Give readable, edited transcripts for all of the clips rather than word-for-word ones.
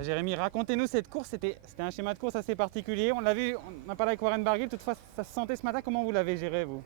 Jérémy, racontez-nous cette course. C'était un schéma de course assez particulier. On l'a vu, on a parlé avec Warren Barguil. Toutefois, ça se sentait ce matin. Comment vous l'avez géré, vous?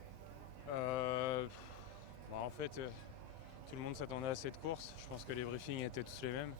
Euh, En fait, tout le monde s'attendait à cette course. Je pense que les briefings étaient tous les mêmes.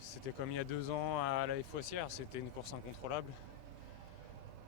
C'était comme il y a 2 ans à la Foissière, c'était une course incontrôlable.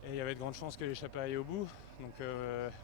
Et il y avait de grandes chances que l'échappée aille au bout. Donc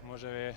moi j'avais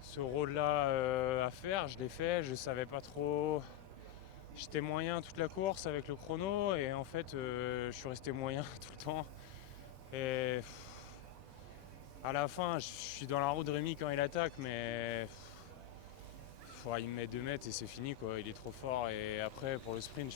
ce rôle-là à faire, je l'ai fait, je savais pas trop. J'étais moyen toute la course avec le chrono et en fait je suis resté moyen tout le temps. Et à la fin, je suis dans la roue de Rémi quand il attaque, mais il me met 2 mètres et c'est fini quoi. Il est trop fort. Et après pour le sprint,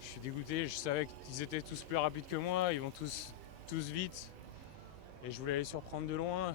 je suis dégoûté. Je savais qu'ils étaient tous plus rapides que moi, ils vont tous vite. Et je voulais les surprendre de loin.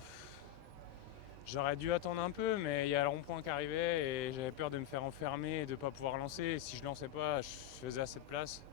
J'aurais dû attendre un peu, mais il y a le rond-point qui arrivait et j'avais peur de me faire enfermer et de ne pas pouvoir lancer. Et si je lançais pas, je faisais assez de place.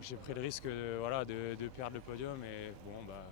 J'ai pris le risque de perdre le podium et bon bah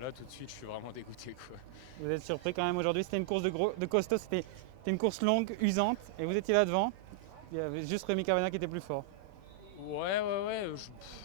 là tout de suite je suis vraiment dégoûté quoi. Vous êtes surpris quand même aujourd'hui. C'était une course de costaud. C'était une course longue, usante. Et vous étiez là devant. Il y avait juste Rémi Cavana qui était plus fort. Ouais,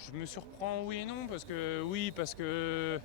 je me surprends oui et non parce que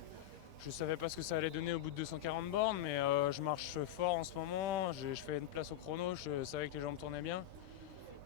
je savais pas ce que ça allait donner au bout de 240 bornes, mais je marche fort en ce moment, je fais une place au chrono, je savais que les jambes tournaient bien.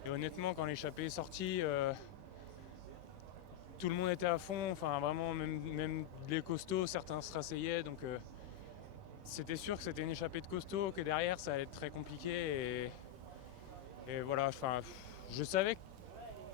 Et honnêtement, quand l'échappée est sortie, tout le monde était à fond, enfin vraiment, même les costauds, certains se rasseyaient, donc c'était sûr que c'était une échappée de costaud, que derrière ça allait être très compliqué. Et voilà, enfin, je savais que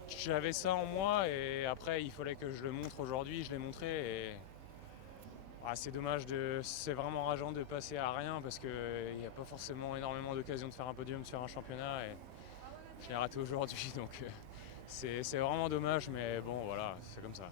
j'avais ça en moi, et après il fallait que je le montre aujourd'hui, je l'ai montré. Et c'est dommage, c'est vraiment rageant de passer à rien parce qu'il n'y a pas forcément énormément d'occasions de faire un podium sur un championnat et je l'ai raté aujourd'hui donc c'est vraiment dommage mais bon voilà, c'est comme ça.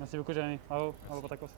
Merci beaucoup, Jérémy. Bravo, bravo Merci. pour ta course.